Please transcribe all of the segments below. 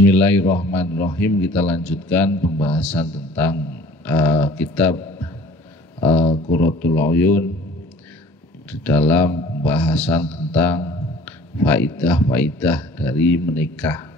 Bismillahirrahmanirrahim. Kita lanjutkan pembahasan tentang kitab Qurratul Uyun di dalam pembahasan tentang faidah-faidah dari menikah.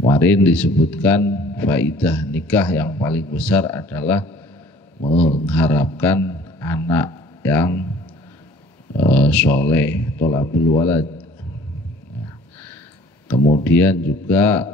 Kemarin disebutkan faidah nikah yang paling besar adalah mengharapkan anak yang soleh, tholabul walad. Kemudian juga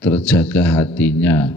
terjaga hatinya,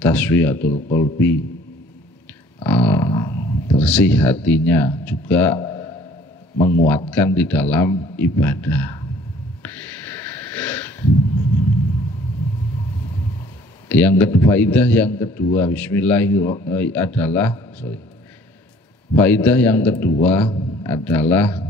taswiyatul qalbi, bersih hatinya, juga menguatkan di dalam ibadah. Faidah yang kedua, bismillahirrahmanirrahim, faidah yang kedua adalah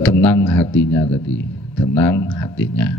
tenang hatinya tadi, tenang hatinya,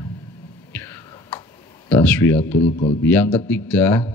taswiyatul qalbi. Yang ketiga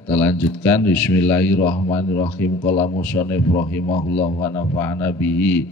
kita lanjutkan, bismillahirrahmanirrahim. Qala musannif rahimahullah wa nafa'ana bihi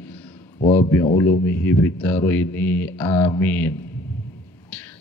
wa bi'ulumihi fid dharaini amin.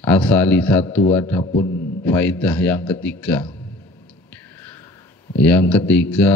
Asalisatu, adapun faidah yang ketiga. Yang ketiga,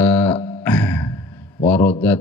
waradat,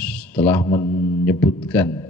setelah menyebutkan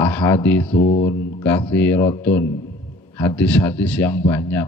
ahaditsun katsiratun, hadis-hadis yang banyak,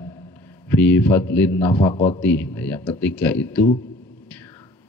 fi fadlin nafaqati. Yang ketiga itu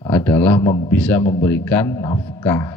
adalah bisa memberikan nafkah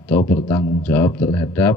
atau bertanggung jawab terhadap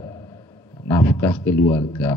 nafkah keluarga.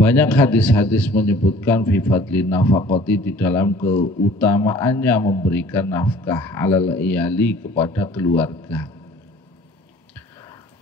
Banyak hadis-hadis menyebutkan fi fadlin nafaqati, di dalam keutamaannya memberikan nafkah alal iyali, kepada keluarga.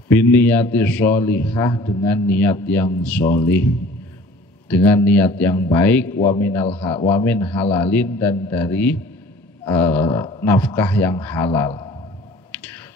Biniyati sholihah, dengan niat yang sholih, dengan niat yang baik, wa min halalin, dan dari nafkah yang halal.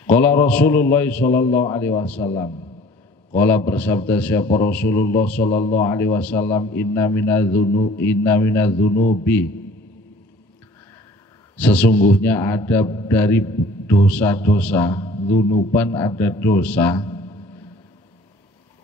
Qala Rasulullah sallallahu alaihi wasallam, qala bersabda siapa Rasulullah sallallahu alaihi wasallam, inna minadzunubi, sesungguhnya ada dari dosa-dosa, dzunuban ada dosa,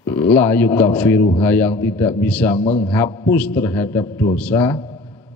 la yukafiruha, yang tidak bisa menghapus terhadap dosa,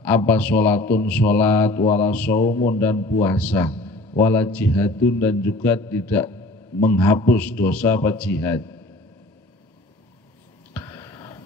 apa sholatun, sholat, wala saumun, dan puasa, wala jihadun, dan juga tidak menghapus dosa apa jihad.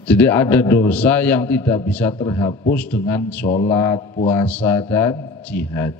Jadi ada dosa yang tidak bisa terhapus dengan sholat, puasa, dan jihad.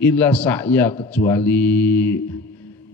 Illa sa'ya, kecuali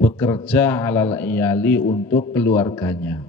bekerja alal iyali, untuk keluarganya,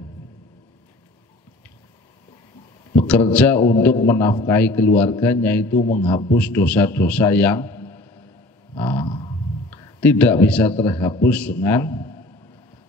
bekerja untuk menafkahi keluarganya, itu menghapus dosa-dosa yang tidak bisa terhapus dengan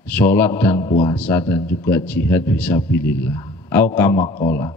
sholat dan puasa, dan juga jihad fisabilillah. Au kama qala,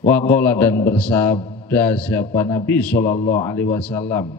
wa qala, dan bersabda siapa Nabi sallallahu alaihi wasallam,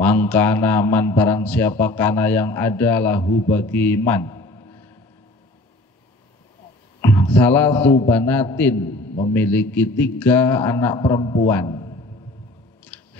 mangkana, man barang siapa, kana yang ada, lahu bagi man, salatu banatin, memiliki 3 anak perempuan,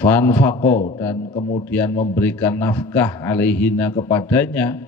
fanfaqo, dan kemudian memberikan nafkah, alaihina, kepadanya.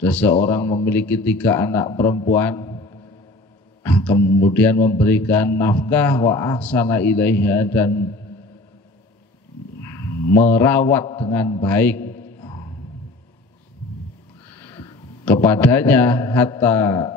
Seseorang memiliki 3 anak perempuan, kemudian memberikan nafkah, wa ahsana ilaiha, dan merawat dengan baik kepadanya, hatta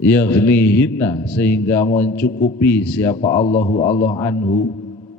yaghnihina, sehingga mencukupi siapa Allah anhu,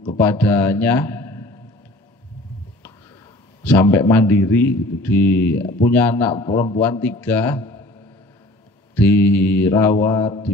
kepadanya, sampai mandiri. Punya anak perempuan 3, dirawat,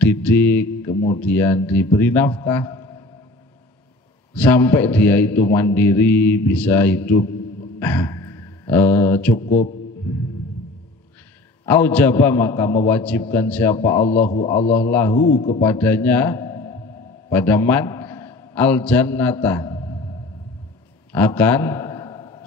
dididik, kemudian diberi nafkah, sampai dia itu mandiri, bisa hidup cukup. Aujaba, maka mewajibkan siapa Allah lahu, kepadanya, pada man, al jannata, akan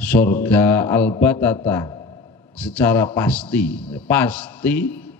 surga, al batata, secara pasti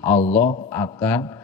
Allah akan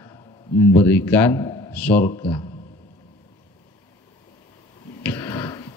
memberikan surga.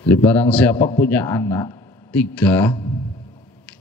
Jadi barang siapa punya anak 3,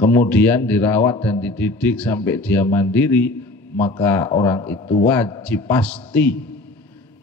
kemudian dirawat dan dididik sampai dia mandiri, maka orang itu wajib pasti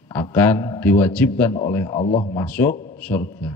akan diwajibkan oleh Allah masuk surga.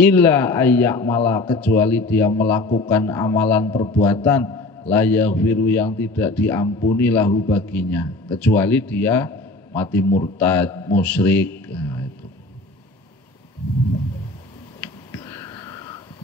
Illa ayya'mala, kecuali dia melakukan amalan perbuatan la yaghfiru, yang tidak diampuni lahu baginya, kecuali dia mati murtad, musyrik. Nah, itu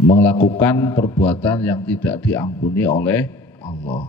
melakukan perbuatan yang tidak diampuni oleh Allah.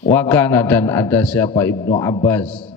Wa kana, dan ada siapa Ibnu Abbas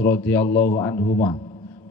radhiyallahu anhuma.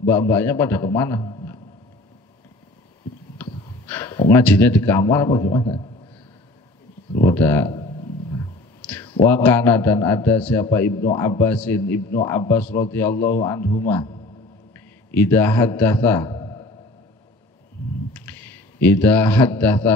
Mbak-mbaknya pada kemana? Ngajinya di kamar apa gimana? Wa kana, dan ada siapa Ibnu Abbas radhiyallahu anhuma. Idza haddatsa,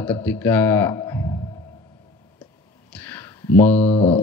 ketika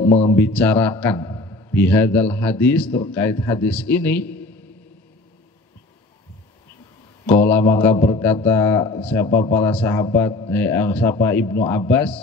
membicarakan bihadzal hadis, terkait hadis ini, qala, maka berkata siapa para sahabat, siapa Ibnu Abbas,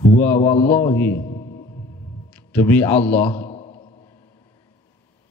huwa wallahi, demi Allah,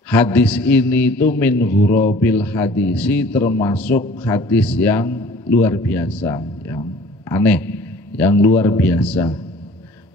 hadis ini itu min ghurabil hadisi, termasuk hadis yang luar biasa, yang aneh, yang luar biasa.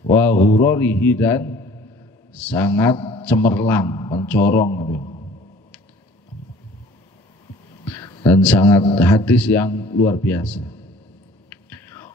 Wa hurarihi, dan sangat cemerlang, mencorong, dan sangat hadis yang luar biasa.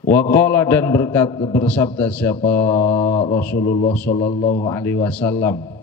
Wa qala, dan bersabda siapa Rasulullah sallallahu alaihi wasallam,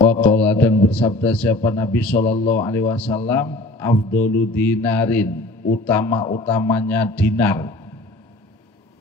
Waqala, dan bersabda siapa Nabi sallallahu alaihi wasallam, afdalu dinarin, utama-utamanya dinar,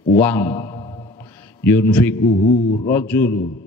uang, yunfikuhu rajulu,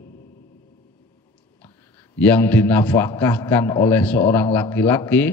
yang dinafkahkan oleh seorang laki-laki,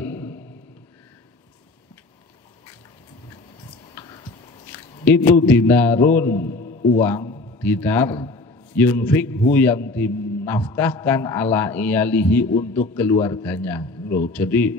itu dinarun, uang, dinar, yunfikhu, yang dinafkahkan ala iyalihi, untuk keluarganya. Loh, jadi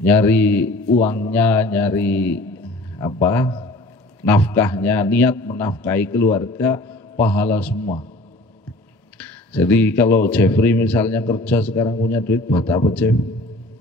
nyari uangnya, nyari nafkahnya, niat menafkahi keluarga, pahala semua. Jadi kalau Jeffrey misalnya kerja sekarang punya duit, buat apa Jeff?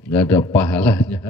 Nggak ada pahalanya.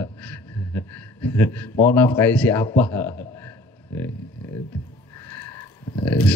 Mau nafkahi siapa?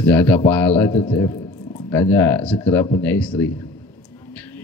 Nggak ada pahala itu Jeff. Makanya segera punya istri,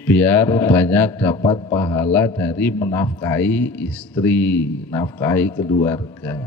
biar banyak dapat pahala dari menafkahi istri, nafkahi keluarga.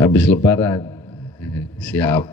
Habis lebaran siap.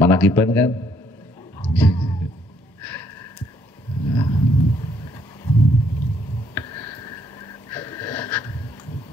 Manakiban kan.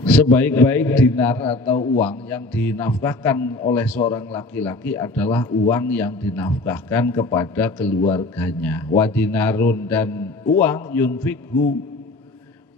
Sebaik-baik dinar atau uang yang dinafkahkan oleh seorang laki-laki adalah uang yang dinafkahkan kepada keluarganya. Wa dinarun, dan uang yunfikhu,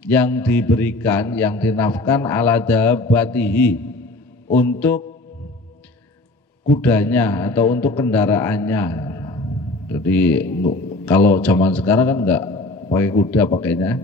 yang diberikan, yang dinafkahkan ala dabatihi, untuk kudanya atau untuk kendaraannya. Jadi kalau zaman sekarang kan enggak pakai kuda, pakainya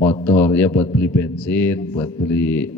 motor, ya buat beli bensin, buat beli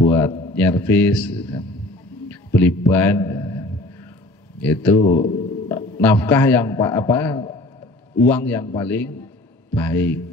buat nyervis, beli ban. Itu nafkah yang uang yang paling baik.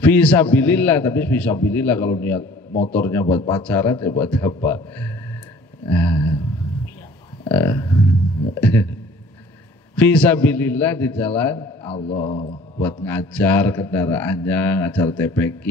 Fisabilillah, tapi fisabilillah kalau niat motornya buat pacaran, ya buat apa? Fisabilillah, di jalan Allah, buat ngajar kendaraannya, ngajar TPQ,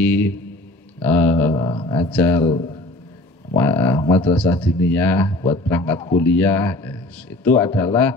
ngajar madrasah diniyah, buat berangkat kuliah. Itu adalah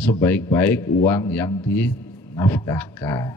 sebaik-baik uang yang dinafkahkan.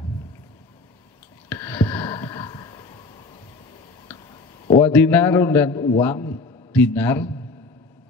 Wa dinarun, dan uang dinar,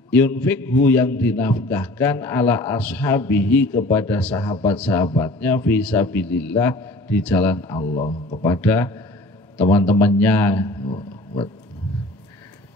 yunfikhu, yang dinafkahkan ala ashabihi, kepada sahabat-sahabatnya, fisabilillah, di jalan Allah kepada teman-temannya.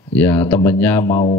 Ya temannya mau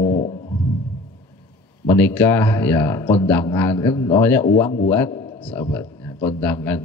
menikah ya kondangan, kan namanya uang buat sahabatnya, kondangan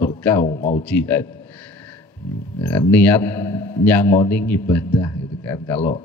berkah mau jihad. Niat nyangoning ibadah gitu kan. Kalau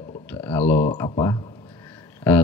apa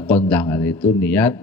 kondangan itu niat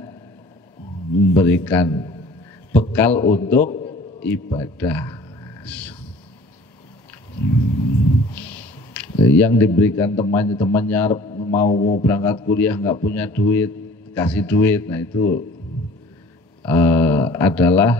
memberikan bekal untuk ibadah. Yang diberikan temannya mau berangkat kuliah nggak punya duit, kasih duit, nah itu adalah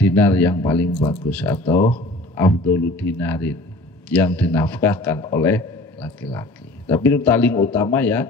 dinar yang paling bagus atau afdolu dinarin yang dinafkahkan oleh laki-laki. Tapi itu paling utama ya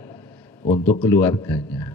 untuk keluarganya.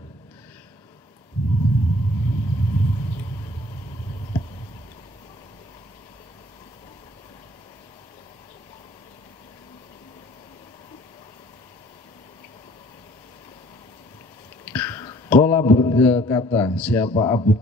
Qala berkata siapa Abu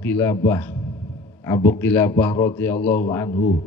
Kilabah radhiyallahu anhu,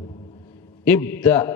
ibda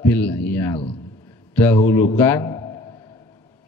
bil iyal, dahulukan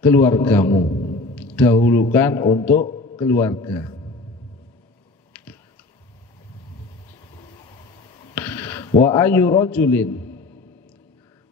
keluargamu, dahulukan untuk keluarga. Wa ayu rajulin,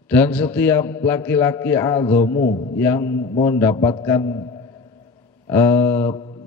dan setiap laki-laki azamu yang mendapatkan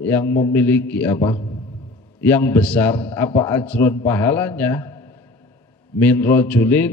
yang memiliki yang besar ajron pahalanya min rajulin,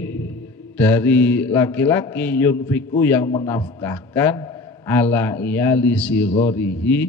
dari laki-laki yunfiku yang menafkahkan ala iyali sigharihi,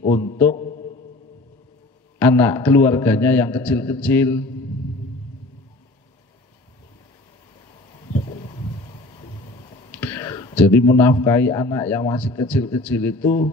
untuk anak keluarganya yang kecil-kecil. Jadi menafkahi anak yang masih kecil-kecil itu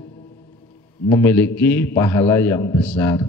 memiliki pahala yang besar.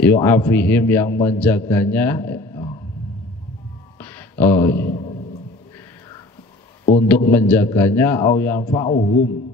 Yu'afihim, yang menjaganya, untuk menjaganya, au yanfa'uhum,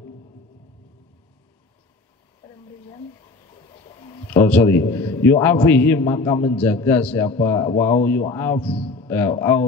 yu'afihim, maka menjaga siapa, au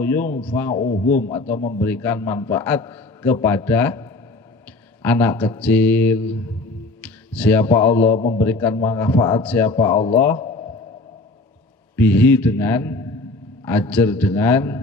yunfa'uhum, atau memberikan manfaat kepada anak kecil. Siapa Allah memberikan manfaat, siapa Allah bihi, dengan ajar, dengan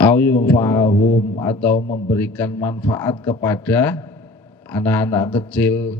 yunfa'uhum, atau memberikan manfaat kepada anak-anak kecil.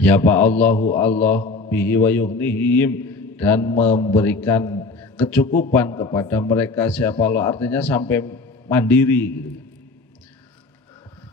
Ya Pak Allahu Allah bihi wa yuhnihim, dan memberikan kecukupan kepada mereka siapa Allah, artinya sampai mandiri gitu.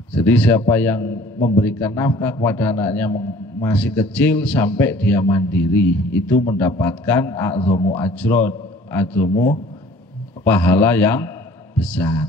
Jadi siapa yang memberikan nafkah kepada anaknya masih kecil sampai dia mandiri, itu mendapatkan a'zamu ajron, a'zamu pahala yang besar.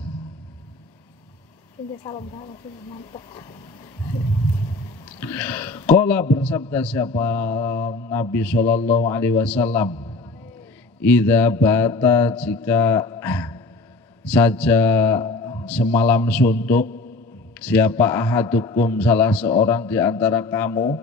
Qala bersabda siapa Nabi Shallallahu Alaihi Wasallam, idza bata, jika saja semalam suntuk, siapa ahadukum, salah seorang di antara kamu,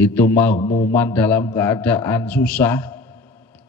itu mahmuman, dalam keadaan susah,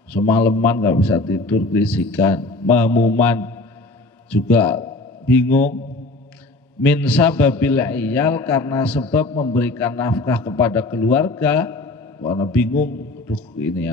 semalaman nggak bisa tidur, kerisikan, mahmuman, juga bingung, min sababil iyal, karena sebab memberikan nafkah kepada keluarga, karena bingung, ini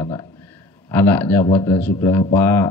anaknya pada sudah Pak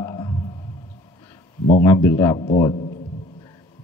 mau ngambil rapot,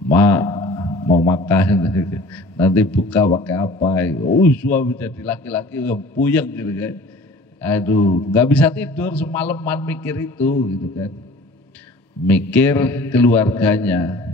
mau makan, nanti buka pakai apa, suami jadi laki-laki puyeng gitu kan, aduh nggak bisa tidur semalaman mikir itu gitu kan, mikir keluarganya.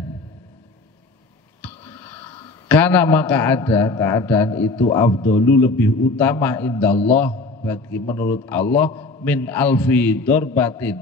Karena maka ada keadaan itu afdolu, lebih utama, indallah, bagi menurut Allah, min alfi dorbatin,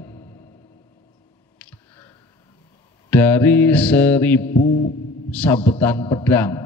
dari 1000 sabetan pedang,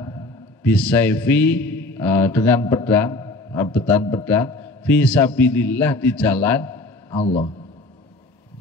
bisaifi, dengan pedang, sabetan pedang, fisabilillah, di jalan Allah.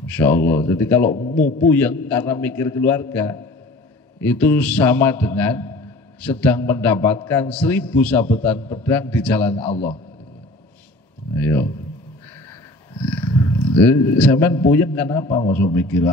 Masya Allah. Jadi kalau mupu yang karena mikir keluarga, itu sama dengan sedang mendapatkan 1000 sabetan pedang di jalan Allah. Ayo. Sampean puyeng kenapa masuk mikir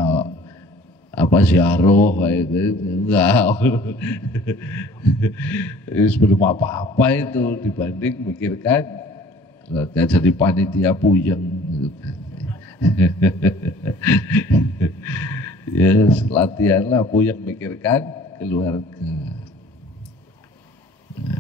apa ziarah kayak gitu? Enggak. Belum apa-apa itu dibanding mikirkan jadi panitia puyeng. Ya latihan lah puyeng mikirkan keluarga.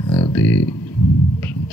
Jadi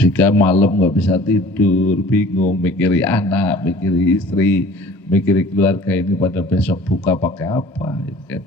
jika malam nggak bisa tidur, bingung, mikiri anak, mikiri istri, mikiri keluarga ini pada besok buka pakai apa, kan?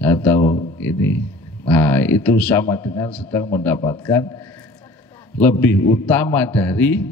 Atau ini, nah itu sama dengan sedang mendapatkan lebih utama dari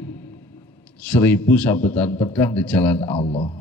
1000 sabetan pedang di jalan Allah.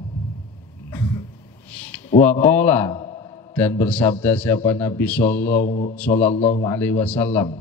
Waqala, dan bersabda siapa Nabi sallallahu alaihi wasallam,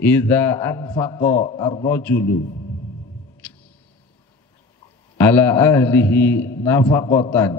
idza anfaqa ar-rajulu ala ahlihi nafaqatan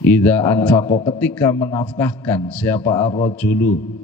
idza anfaqa, ketika menafkahkan siapa ar-rajulu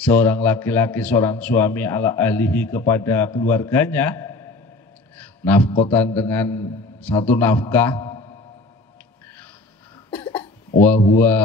seorang laki-laki, seorang suami, ala ahlihi kepada keluarganya, nafqatan dengan satu nafkah, wa huwa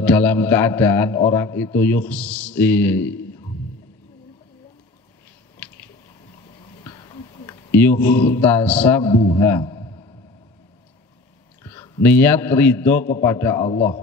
dalam keadaan orang itu yuhtasabuha, niat ridho kepada Allah,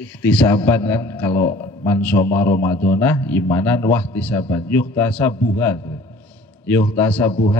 ikhtisaban kan, kalau mansoma Ramadhanah imanan wahtisaban, yuhtasabuha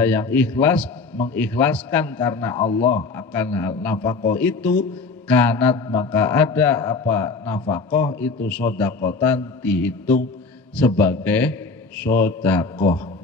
yang ikhlas, mengikhlaskan karena Allah akan nafkah itu, kanat maka ada apa nafkah itu sodakotan, dihitung sebagai sodakoh.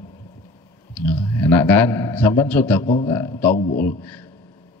Nah, enak kan, sampai sodakoh nggak tahu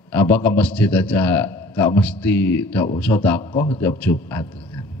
apa ke masjid aja nggak mesti sodakoh tiap Jumat.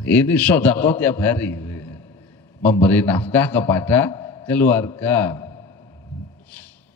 Ini sodakoh tiap hari, memberi nafkah kepada keluarga.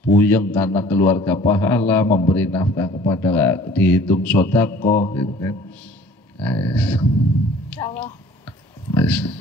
Puyeng karena keluarga pahala, memberi nafkah kepada dihitung sodakoh, gitu kan.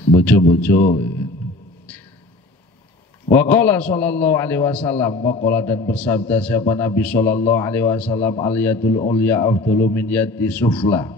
Bojo-bojo. Waqala sallallahu alaihi wasallam, waqala, dan bersabda siapa Nabi sallallahu alaihi wasallam, al-yadul ulya afdalu min yadi sufla.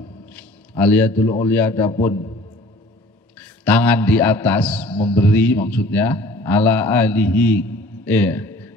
Al-yadul ulya, adapun tangan di atas memberi, maksudnya ala alihi,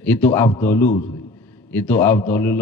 itu afdalu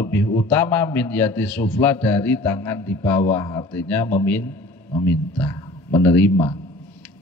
lebih utama min yadi sufla, dari tangan di bawah, artinya meminta, menerima.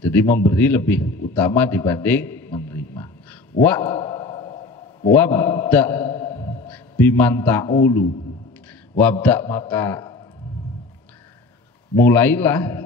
Jadi memberi lebih utama dibanding menerima. Wabda biman ta'ulu, wabda maka mulailah,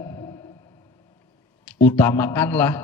utamakanlah,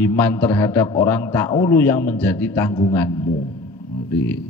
biman terhadap orang ta'ulu yang menjadi tanggunganmu. Jadi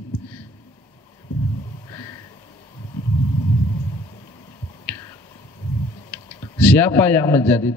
siapa yang menjadi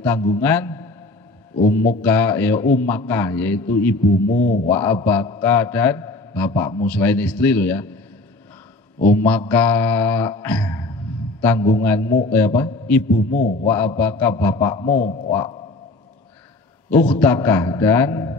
tanggungan? Ummuka, ummaka, yaitu ibumu, wa abaka, dan bapakmu, selain istri lo ya. Ummaka tanggunganmu, ibumu, wa abaka, bapakmu, wa ukhtaka, dan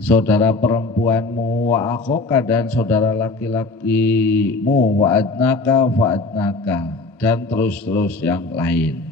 saudara perempuanmu, wa akhoka, dan saudara laki-lakimu, wa adnaka, fa adnaka, dan terus yang lain.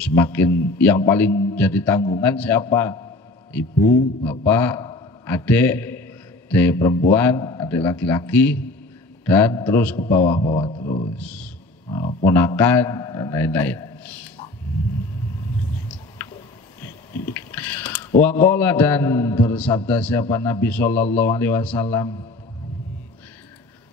Semakin yang paling jadi tanggungan siapa? Ibu, bapak, adik perempuan, adik laki-laki, dan terus ke bawah-bawah terus, ponakan dan lain-lain. Waqala, dan bersabda siapa Nabi sallallahu alaihi wasallam,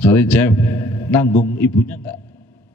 sorry Jeff, nanggung ibunya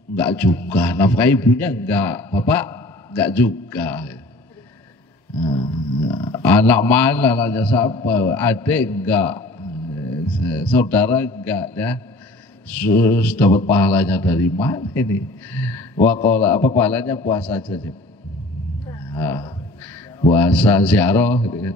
enggak juga, nafkah ibunya enggak, bapak enggak juga. Anak mana aja siapa, adik enggak, saudara enggak ya. Sus, dapat pahalanya dari mana ini? Waqala, apa pahalanya? Puasa aja Jeff. Puasa ziarah gitu kan.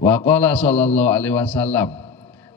Wa qala sallallahu alaihi wasallam,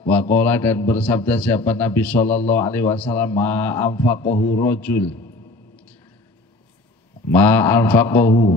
wa qala dan bersabda siapa Nabi sallallahu alaihi wasallam, ma anfaqahu rajul, ma anfaqahu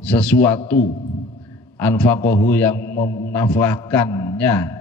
sesuatu, anfaqahu yang menafkahkannya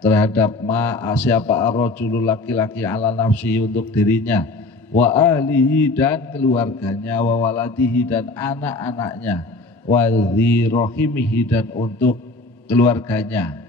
terhadap ma siapa ar-rajulu laki-laki ala nafsi untuk dirinya, wa ahlihi dan keluarganya, wa waladihi dan anak-anaknya, wa dzirahimihi dan untuk keluarganya,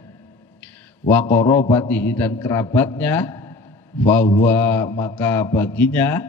wa qarabatihi dan kerabatnya, fahuwa maka baginya,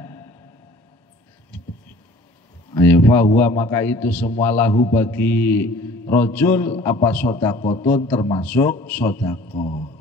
fahuwa maka itu semua lahu bagi rojul apa sodakotun termasuk sodako.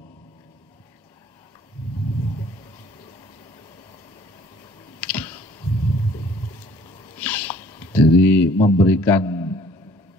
Jadi memberikan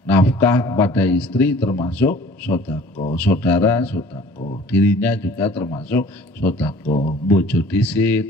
nafkah kepada istri termasuk sodako, saudara sodako, dirinya juga termasuk sodako, bojo disit,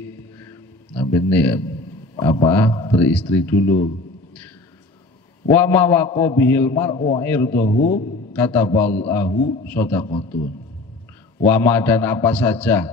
ini apa beristri dulu. Wa ma waqo bihil mar'u irdahu kataballahu sodakotun. Wa ma dan apa saja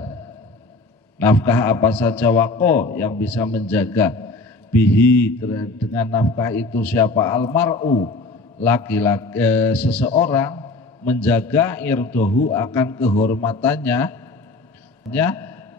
nafkah apa saja waqo yang bisa menjaga bihi dengan nafkah itu siapa almar'u laki-laki seseorang menjaga irdohu akan kehormatannya,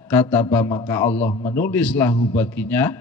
kataba maka Allah menulis lahu baginya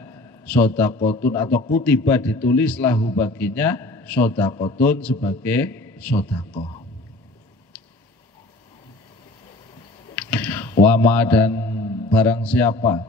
sodakotun atau kutiba ditulis lahu baginya sodakotun sebagai sodakoh. Wama dan barang siapa,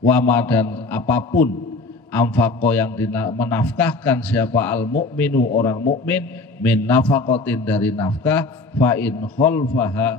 wama dan apapun anfaqo yang menafkahkan siapa al mukminu orang mukmin min nafaqatin dari nafkah fa in khalfaha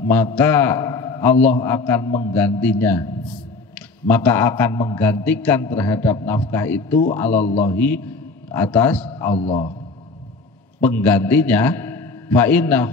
maka Allah akan menggantinya, maka akan menggantikan terhadap nafkah itu alallahi atas Allah, penggantinya fa inna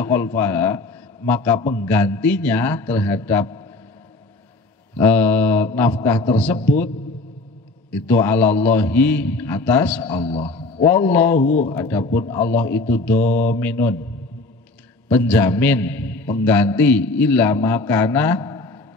khalfaha maka penggantinya terhadap nafkah tersebut itu alallahi atas Allah. Wallahu adapun Allah itu dominun penjamin pengganti illa makana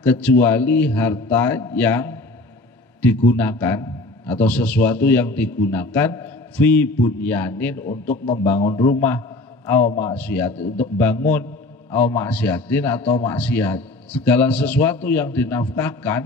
kecuali harta yang digunakan atau sesuatu yang digunakan fi bunyanin untuk membangun rumah au maksiat untuk bangun au maksiatin atau maksiat, segala sesuatu yang dinafkahkan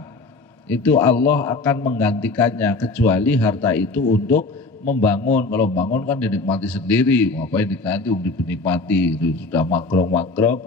itu Allah akan menggantikannya kecuali harta itu untuk membangun. Kalau bangun kan dinikmati sendiri, ngapain diganti untuk dinikmati, sudah makrong-makrong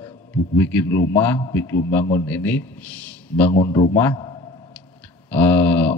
bikin rumah, bikin bangun ini, bangun rumah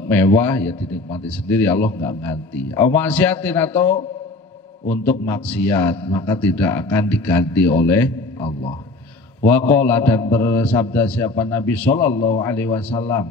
mewah ya dinikmati sendiri, Allah nggak ganti. Au maksiatin atau untuk maksiat maka tidak akan diganti oleh Allah. Wa qala dan bersabda siapa Nabi sallallahu alaihi wasallam,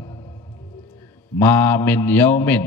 ma min yaumin,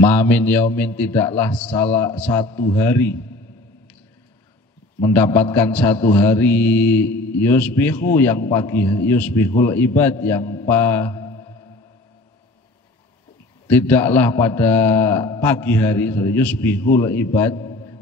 ma min yaumin tidaklah salah satu hari mendapatkan satu hari yusbihu yang pagi, yusbihul ibad yang tidaklah pada pagi hari, yusbihul ibad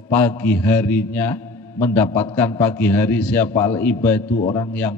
pagi harinya mendapatkan pagi hari siapa al ibadu orang yang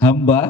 hamba,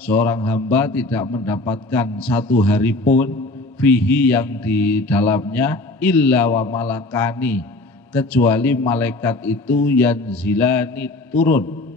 seorang hamba tidak mendapatkan satu hari pun fihi yang di dalamnya illa wa malakani kecuali malaikat itu yanzilani turun.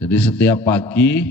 Jadi setiap pagi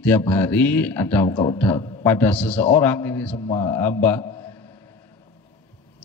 tiap hari ada pada seseorang ini semua hamba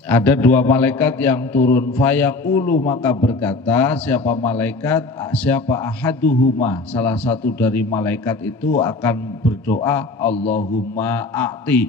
ada dua malaikat yang turun, fayaqulu maka berkata siapa malaikat, siapa ahaduhuma salah satu dari malaikat itu akan berdoa, Allahumma a'ti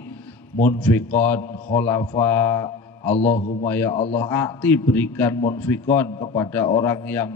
munfiqan khulafa, Allahumma ya Allah a'ti berikan munfiqan kepada orang yang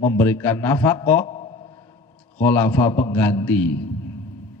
memberikan nafkah, khulafa pengganti,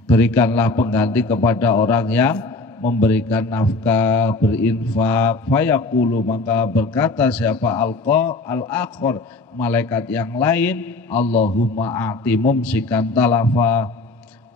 berikanlah pengganti kepada orang yang memberikan nafkah, berinfak, fayaqulu maka berkata siapa al-akhir malaikat yang lain, Allahumma a'ti mumsikan talafa,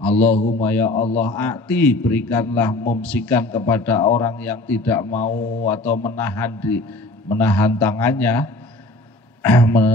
Allahumma ya Allah a'ti berikanlah mumsikan kepada orang yang tidak mau atau menahan tangannya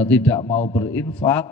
tidak mau berinfak,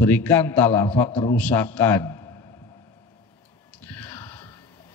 berikan talafa kerusakan.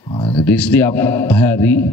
Jadi setiap hari,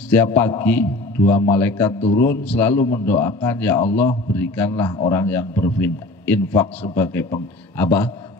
setiap pagi dua malaikat turun selalu mendoakan, ya Allah berikanlah orang yang berinfak sebagai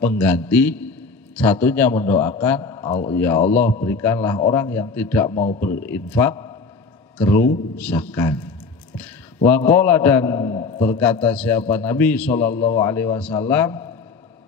pengganti. Satunya mendoakan, ya Allah berikanlah orang yang tidak mau berinfak kerusakan. Wa qala dan berkata siapa Nabi sallallahu alaihi wasallam,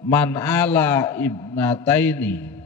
man ala ibnataini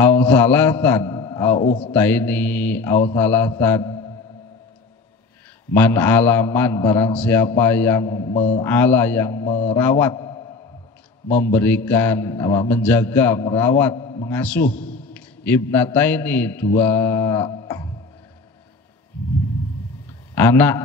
au thalathan au ukhtaini au thalathan, man alaman barang siapa yang merawat, memberikan menjaga, merawat, mengasuh ibnataini dua anak,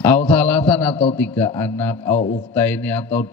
au thalathan atau tiga anak, au ukhtaini atau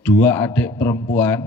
dua adik perempuan,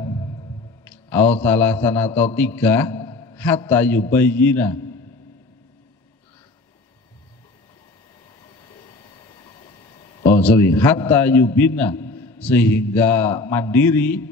au thalathan atau tiga, hatta yubayyina hatta yubina sehingga mandiri,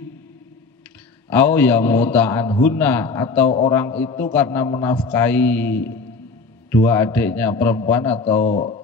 au yamuta'an hunna atau orang itu karena menafkahi dua adiknya perempuan atau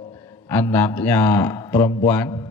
anaknya perempuan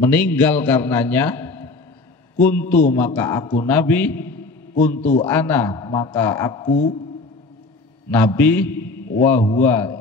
meninggal karenanya, kuntu maka aku Nabi, kuntu ana maka aku Nabi, wa huwa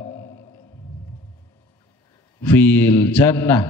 fil jannah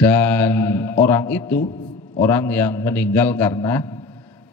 dan orang itu, orang yang meninggal karena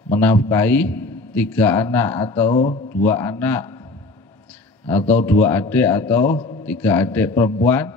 menafkahi tiga anak atau dua anak atau dua adik atau tiga adik perempuan,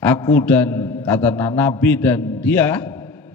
aku dan kata Nabi dan dia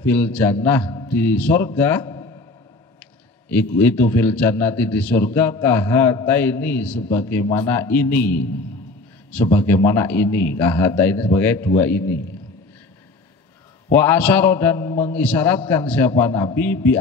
fil jannah di surga, itu fil jannati di surga, kahataini sebagaimana ini, kahataini sebagai dua ini. Wa asyara dan mengisyaratkan siapa Nabi bi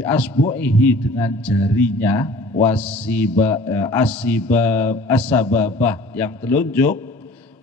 asbu'ihi dengan jarinya, asbabah yang telunjuk,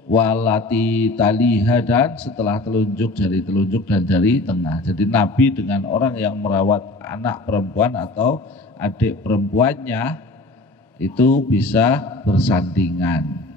walati taliha dan setelah telunjuk jari telunjuk dan jari tengah. Jadi Nabi dengan orang yang merawat anak perempuan atau adik perempuannya itu bisa bersandingan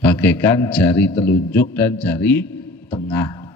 bagaikan jari telunjuk dan jari tengah,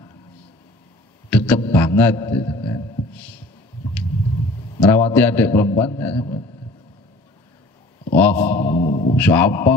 deket banget gitu kan. Ngerawati adik perempuan siapa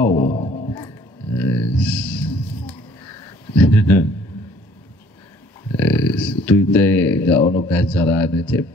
duitnya gak ono ganjarane cip.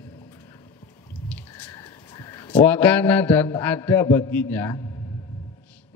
Wakana dan ada baginya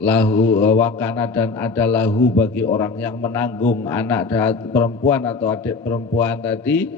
lahu, wakana dan ada lahu bagi orang yang menanggung anak perempuan atau adik perempuan tadi,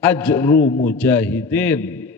ajru mujahidin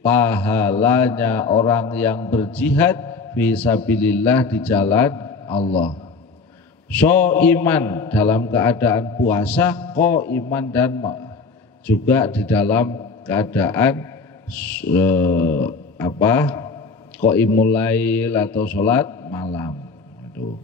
pahalanya orang yang berjihad fisabilillah di jalan Allah, so iman dalam keadaan puasa, ko iman dan juga di dalam keadaan ko imulail atau sholat malam. Aduh.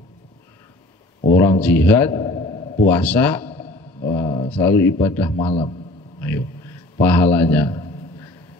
Orang jihad puasa selalu ibadah malam. Ayo, pahalanya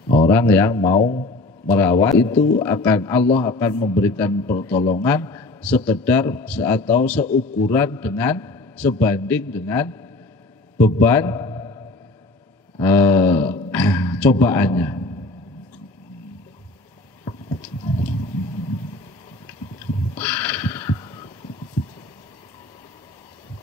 orang yang mau merawat itu Allah akan memberikan pertolongan sekedar atau seukuran dengan sebanding dengan beban cobaannya.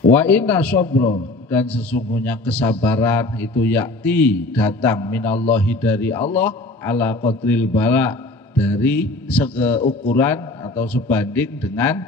Wa inna sabra dan sesungguhnya kesabaran itu yakti datang minallahi dari Allah, ala qadril bala dari seukuran atau sebanding dengan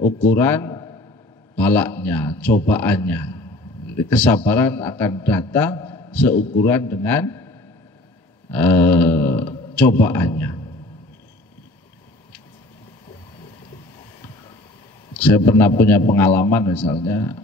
ukuran balaknya, cobaannya. Jadi kesabaran akan datang seukuran dengan cobaannya. Saya pernah punya pengalaman, misalnya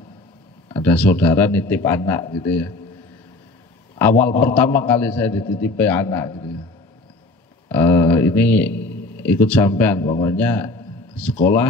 ada saudara nitip anak gitu ya. Awal pertama kali saya dititipi anak gitu ya. Ini ikut sampean, pokoknya sekolah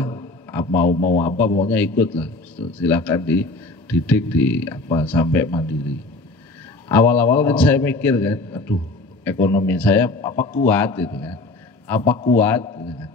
mau apa pokoknya ikut lah. Silakan dididik di apa sampai mandiri. Awal-awal kan saya mikir kan, aduh ekonomi saya apa kuat gitu kan. Apa kuat gitu kan.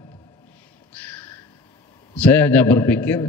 Saya hanya berpikir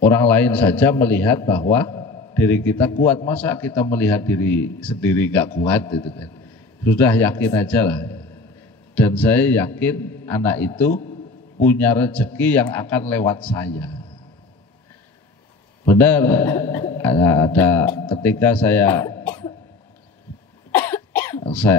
orang lain saja melihat bahwa diri kita kuat, masa kita melihat diri sendiri gak kuat gitu kan. Sudah yakin aja lah. Dan saya yakin anak itu punya rezeki yang akan lewat saya. Benar, ada ketika saya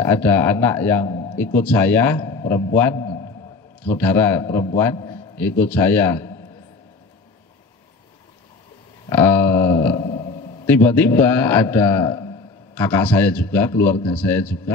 ada anak yang ikut saya, perempuan, saudara perempuan ikut saya. Tiba-tiba ada kakak saya juga, keluarga saya juga,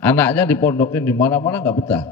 anaknya dipondokin di mana-mana nggak betah.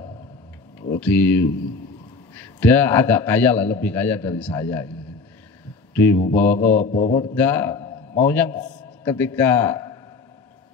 Dia agak kaya lah, lebih kaya dari saya. Dibawa ke bawah, enggak maunya ketika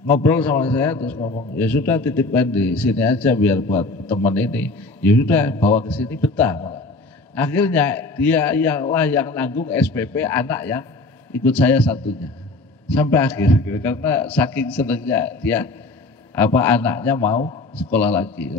ngobrol sama saya terus ngomong, ya sudah titipkan di sini aja biar buat teman ini. Ya sudah bawa ke sini betah malah. Akhirnya dia ialah yang nanggung SPP anak yang ikut saya satunya sampai akhir, karena saking senangnya dia anaknya mau sekolah lagi.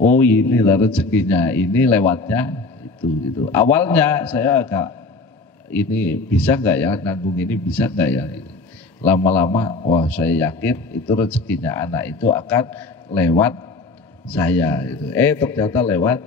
Oh inilah rezekinya, ini lewatnya itu. Awalnya saya agak ini bisa nggak ya nanggung ini, bisa nggak ya. Lama-lama wah saya yakin itu rezekinya anak itu akan lewat saya itu. Ternyata lewat,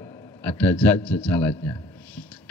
ada jalannya.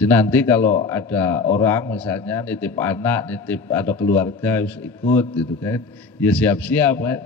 Jadi nanti kalau ada orang misalnya nitip anak, nitip ada keluarga harus ikut gitu kan, ya siap-siap kan.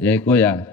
Ya itu ya,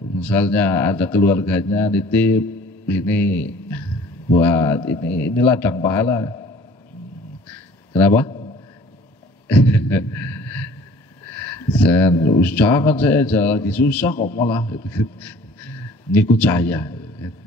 misalnya ada keluarganya nitip ini buat ini ladang pahala. Kenapa? Jangan saya lagi susah kok malah ngikut saya.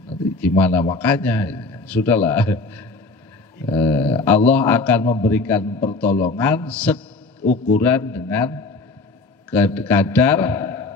Nanti gimana makanya? Sudahlah. Allah akan memberikan pertolongan seukuran dengan kadar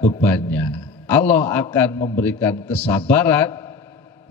bebannya. Allah akan memberikan kesabaran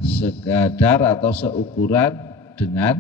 sekadar atau seukuran dengan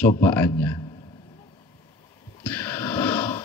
cobaannya.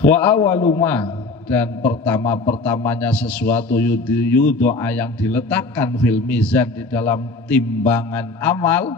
Wa awaluma, dan pertama-pertamanya sesuatu yudoa yang diletakkan fil mizan di dalam timbangan amal,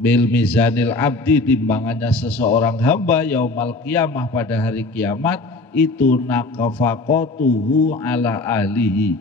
bil mizanil abdi, timbangannya seseorang hamba yaumal qiyamah pada hari kiamat, itu nakafaqatuhu ala ahlihi,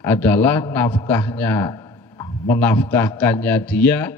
adalah nafkahnya, menafkahkannya dia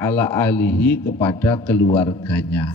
ala ahlihi kepada keluarganya.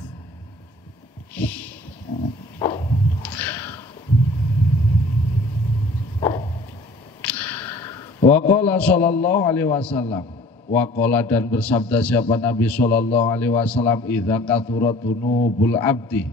Waqala sallallahu alaihi wasallam, waqala dan bersabda siapa Nabi sallallahu alaihi wasallam, idza kathurat dzunubul abdi,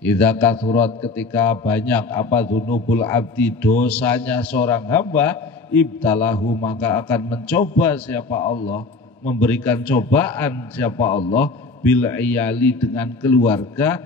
idza kathurat ketika banyak dzunubul abdi, dosanya seorang hamba, ibtalahu maka akan mencoba siapa Allah, memberikan cobaan siapa Allah, bil iyali dengan keluarganya.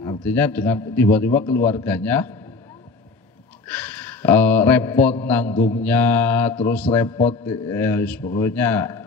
Artinya dengan tiba-tiba keluarganya repot nanggungnya, terus repot pokoknya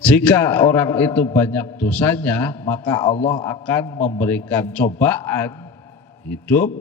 jika orang itu banyak dosanya, maka Allah akan memberikan cobaan hidup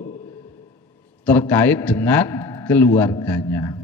terkait dengan keluarganya.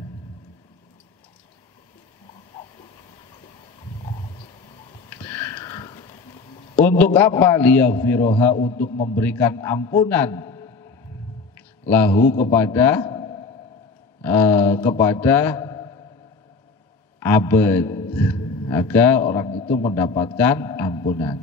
Untuk apa? Liyaghfiroha, untuk memberikan ampunan lahu kepada abad, agar orang itu mendapatkan ampunan.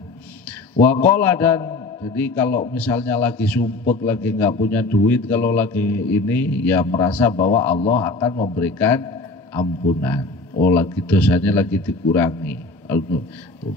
Waqala, dan jadi kalau misalnya lagi sumpek, lagi nggak punya duit, kalau lagi ini ya merasa bahwa Allah akan memberikan ampunan. Oh lagi dosanya lagi dikurangi,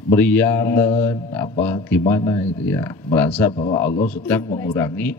meriangan apa gimana itu ya, merasa bahwa Allah sedang mengurangi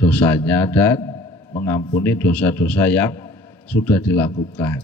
dosanya dan mengampuni dosa-dosa yang sudah dilakukan.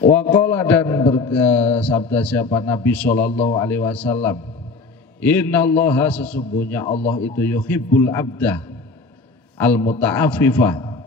Waqala dan bersabda siapa Nabi Shallallahu Alaihi Wasallam, Innallaha sesungguhnya Allah itu yuhibbul abda al-muta'afifah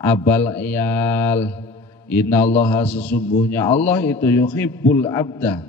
abal iyal. Innallaha sesungguhnya Allah itu yuhibbul abda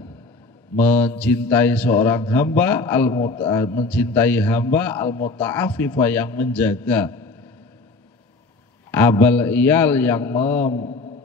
mencintai seorang hamba mencintai hamba al-muta'afifah yang menjaga abal iyal yang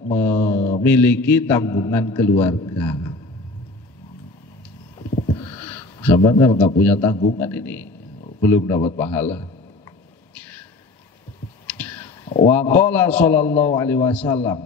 memiliki tanggungan keluarga. Sampai kan nggak punya tanggungan ini belum dapat pahala. Wa qala sallallahu alaihi wasallam,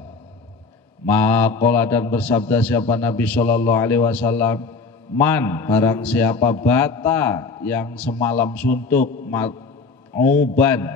maqala dan bersabda siapa Nabi sallallahu alaihi wasallam, man barang siapa bata yang semalam suntuk, mauban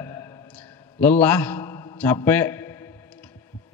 lelah capek,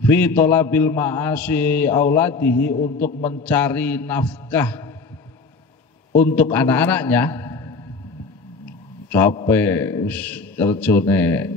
fi talabil ma'asyi auladihi untuk mencari nafkah untuk anak-anaknya, capek kerjone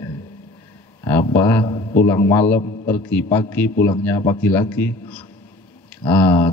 apa pulang malam pergi pagi pulangnya pagi lagi,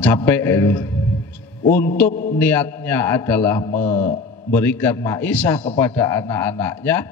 capek untuk niatnya adalah memberikan maisha kepada anak-anaknya,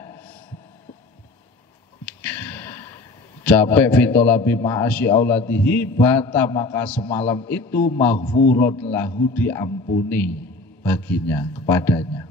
capek fitolabi ma'asyi auladihi bata maka semalam itu maghfurun lahu diampuni baginya kepadanya.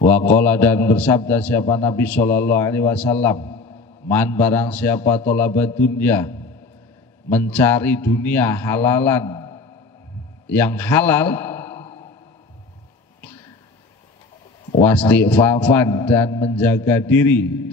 Wa qala dan bersabda siapa Nabi Shallallahu Alaihi Wasallam, man barang siapa tolaba dunya mencari dunia halalan yang halal, wastifafan dan menjaga diri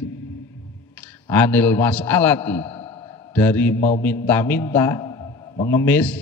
anil mas'alati dari mau minta-minta mengemis,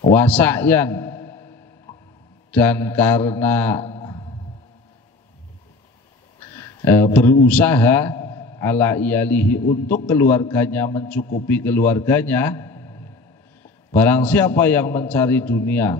wasa'yan dan karena berusaha ala iyalihi untuk keluarganya, mencukupi keluarganya. Barang siapa yang mencari dunia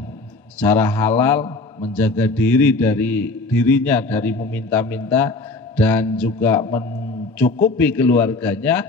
secara halal, menjaga diri dari dirinya dari meminta-minta dan juga mencukupi keluarganya,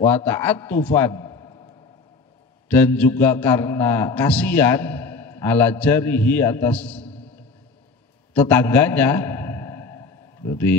wa ta'attufan dan juga karena kasihan ala jarihi atas tetangganya, jadi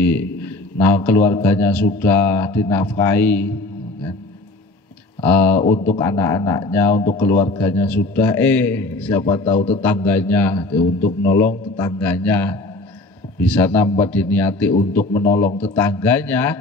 keluarganya sudah dinafkahi kan? Untuk anak-anaknya, untuk keluarganya sudah, siapa tahu tetangganya, untuk menolong tetangganya, bisa nambah diniati untuk menolong tetangganya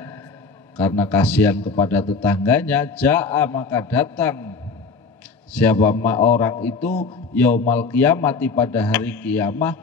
karena kasihan kepada tetangganya, ja'a maka datang siapa orang itu yaumal qiyamati pada hari kiamah,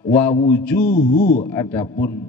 wa wujuhu adapun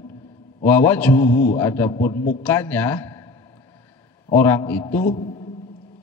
wa wajhuhu adapun mukanya orang itu,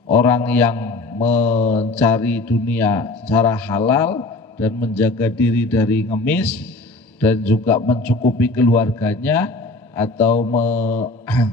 orang yang mencari dunia secara halal dan menjaga diri dari ngemis dan juga mencukupi keluarganya atau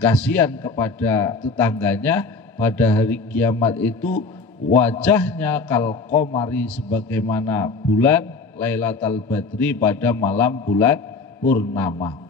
kasihan kepada tetangganya, pada hari kiamat itu wajahnya kal qamari sebagaimana bulan Lailatul Badri pada malam bulan purnama.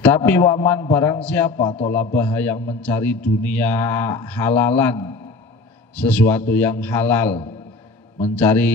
Tapi waman barang siapa tolabah yang mencari dunia halalan, sesuatu yang halal, mencari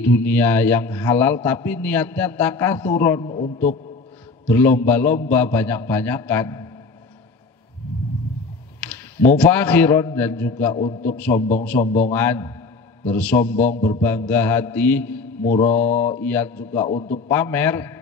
dunia yang halal tapi niatnya takatsuron untuk berlomba-lomba, banyak-banyakan, mufakhiron dan juga untuk sombong-sombongan, bersombong, berbangga hati, muroiyat juga untuk pamer,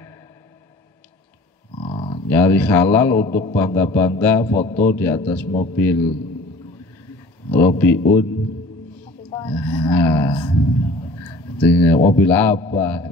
nyari halal untuk bangga-bangga, foto di atas mobil Robiun, mobil apa,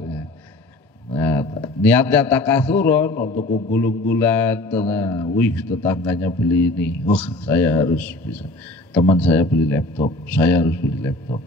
niatnya takatsuron untuk unggul-unggulan, wih tetangganya beli ini, saya harus bisa, teman saya beli laptop, saya harus beli laptop.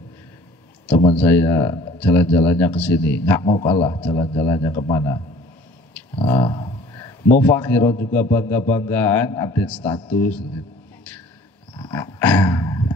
Teman saya jalan-jalannya ke sini, nggak mau kalah jalan-jalannya kemana. Mufakhirah juga bangga-banggaan, update status.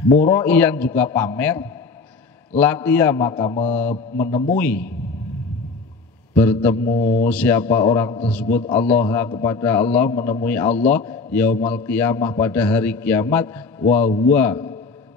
Muro'iyan juga pamer, laqiya maka menemui, bertemu siapa orang tersebut Allah kepada Allah, menemui Allah yaumal qiyamah pada hari kiamat, wa huwa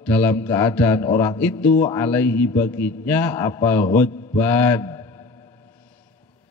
dalam keadaan orang itu alaihi baginya apa ghadban,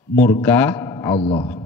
murka Allah.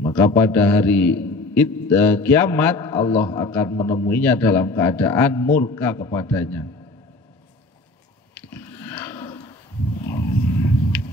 Maka pada hari kiamat Allah akan menemuinya dalam keadaan murka kepadanya.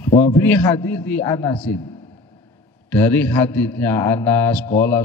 Wa fi hadithi Anasin, dari haditsnya Anas qala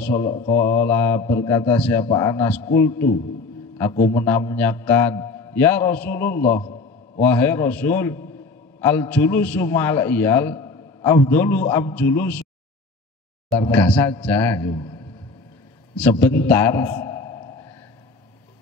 berkata siapa Anas, kultu aku menanyakan, ya Rasulullah, wahai Rasul, al julusu ma'al iyal afdalu am julusu keluarga saja, sebentar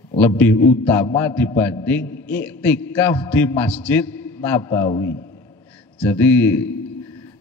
lebih utama dibanding iktikaf di Masjid Nabawi. Jadi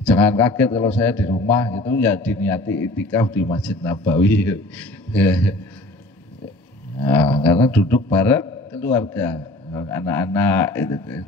jangan kaget kalau saya di rumah gitu ya diniati iktikaf di Masjid Nabawi. Nah, karena duduk bareng keluarga, anak-anak itu kan,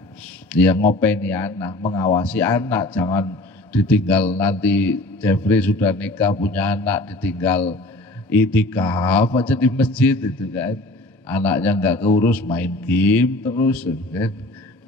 yang ngopeni anak, mengawasi anak, jangan ditinggal nanti Jeffrey sudah nikah punya anak ditinggal itikaf aja di masjid itu kan, anaknya nggak keurus main game terus kan,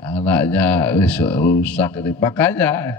anaknya rusak itu. Makanya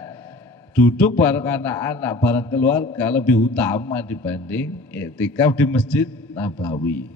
duduk bareng anak-anak, bareng keluarga lebih utama dibanding itikaf di Masjid Nabawi.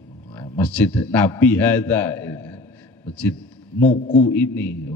Masjid Nabi hadza, masjid muku ini.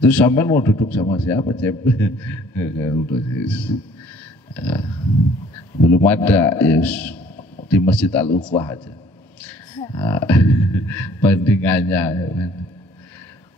Terus sampean mau duduk sama siapa, Cep? Belum ada, ya di Masjid Al-Ukhwah aja. Bandingannya.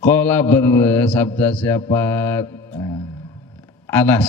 Qala bersabda siapa? Anas.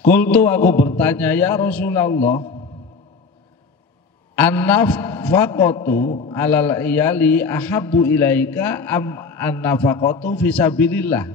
Qultu aku bertanya, ya Rasulullah, an-nafaqatu alal iyali ahabbu ilaika am an-nafaqatu fisabilillah.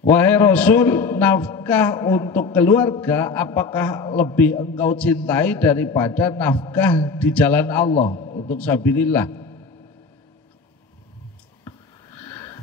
Wahai Rasul, nafkah untuk keluarga apakah lebih engkau cintai daripada nafkah di jalan Allah untuk sabilillah?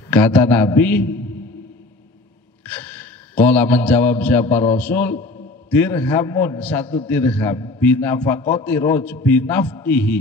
Kata Nabi, qala menjawab siapa Rasul, dirhamun, satu dirham binafaqati binafqihi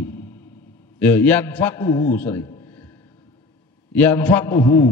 yanfaquhu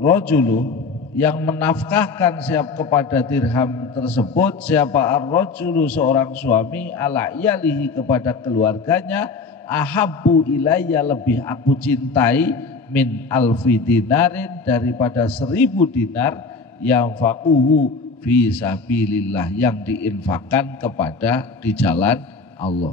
rajulu, yang menafkahkan siap kepada dirham tersebut siapa ar-rajulu, seorang suami, ala iyalihi kepada keluarganya, ahabbu ilayya lebih aku cintai, min alfi dinarin daripada 1000 dinar, yang faquhu fi sabilillah, yang diinfakkan kepada di jalan Allah.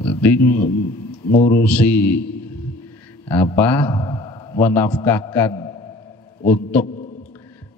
Jadi ngurusi menafkahkan untuk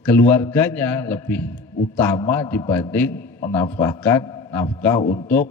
keluarganya lebih utama dibanding menafkahkan nafkah untuk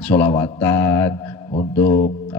sholawatan, untuk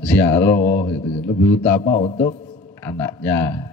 ziarah gitu. Lebih utama untuk anaknya,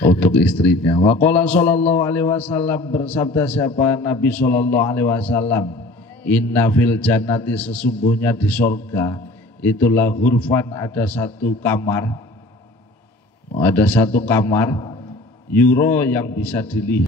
untuk istrinya. Wa qala sallallahu alaihi wasallam, bersabda siapa Nabi sallallahu alaihi wasallam, inna fil jannati, sesungguhnya di surga itulah hurfan, ada satu kamar, yuro yang bisa dilihat